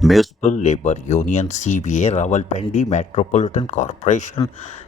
Municipal labour union CBA Rawalpindi metropolitan corporation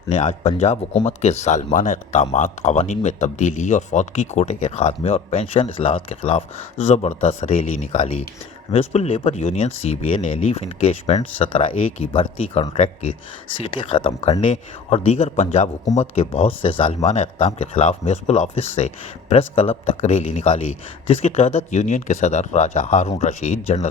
ने आज पंजाब हुकूमत के ज़ालिमाना इक़दामात, क़वानीन में तब्दीली और फौतगी कोटे के ख़ात्मे और पेंशन इस्लाहात के ख़िलाफ़ ज़बरदस्त रैली निकाली। म्यूनिसिपल लेबर यूनियन CBA ने लीव इंकेशमेंट 17A की भर्ती कॉन्ट्रैक्ट की सीटें ख़त्म करने और दीगर पंजाब हुकूमत के बहुत से ज़ालिमाना इक़दाम के ख़िलाफ़ म्यूनिसिपल ऑफिस से प्रेस क्लब तक रैली निकाली, जिसकी क़यादत यूनियन के सदर राजा हारून रशीद, जनरल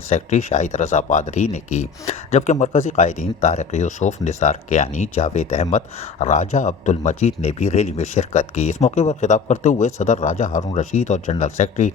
सेक्रेटरी शाहिद रज़ा पादरी ने की, जबकि मरकज़ी कायदीन तारिक यूसुफ, निसार कियानी, जावेद अहमद, राजा अब्दुल मजीद ने भी रैली में शिरकत की। इस मौके पर खिताब करते हुए सदर राजा हारून रशीद और जनरल सेक्रेटरी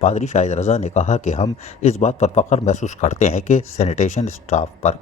पादरी शाहिद रज़ा ने कहा कि हम इस बात पर फ़ख्र महसूस करते हैं कि सैनिटेशन स्टाफ पर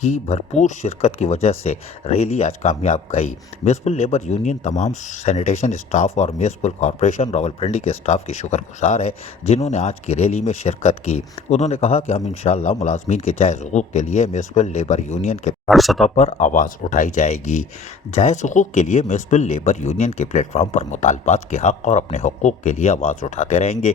की भरपूर शिरकत की वजह से रैली आज कामयाब गई। म्यूनिसिपल लेबर यूनियन तमाम सैनिटेशन स्टाफ और म्यूनिसिपल कॉरपोरेशन रावलपिंडी के स्टाफ की शुक्रगुजार है, जिन्होंने आज की रैली में शिरकत की। उन्होंने कहा कि हम इंशाअल्लाह मुलाजमीन के जायज़ हुकूक़ के लिए म्यूनिसिपल लेबर यूनियन के हर सतह पर आवाज़ उठाई जाएगी। जायज़ हुकूक़ के लिए म्यूनिसिपल लेबर यूनियन के प्लेटफार्म पर मुतालबात के हक़ और अपने हुकूक़ के लिए आवाज़ उठाते रहेंगे।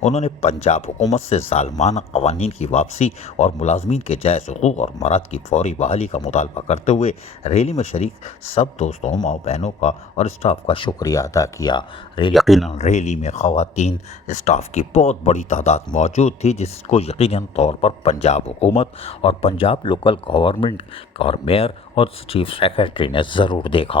उन्होंने पंजाब हुकूमत से ज़ालिमाना क़वानीन की वापसी और मुलाजमीन के जायज़ हुकूक़ और मराद की फौरी बहाली का मुतालबा करते हुए रैली में शरीक सब दोस्तों, माँ बहनों का और स्टाफ का शुक्रिया अदा किया। यकीनन रैली में ख़वातीन स्टाफ की बहुत बड़ी तादाद मौजूद थी, जिसको यकीनन तौर पर पंजाब हुकूमत और पंजाब लोकल गवर्नमेंट और मेयर और चीफ सेक्रेटरी ने ज़रूर देखा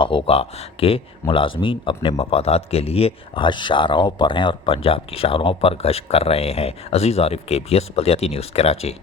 होगा कि मुलाजमीन अपने मफादात के लिए आज शाहराहों पर हैं और पंजाब की शाहराहों पर गश्त कर रहे हैं। अजीज़ आरिफ, KBS बल्दियाती न्यूज़, कराची।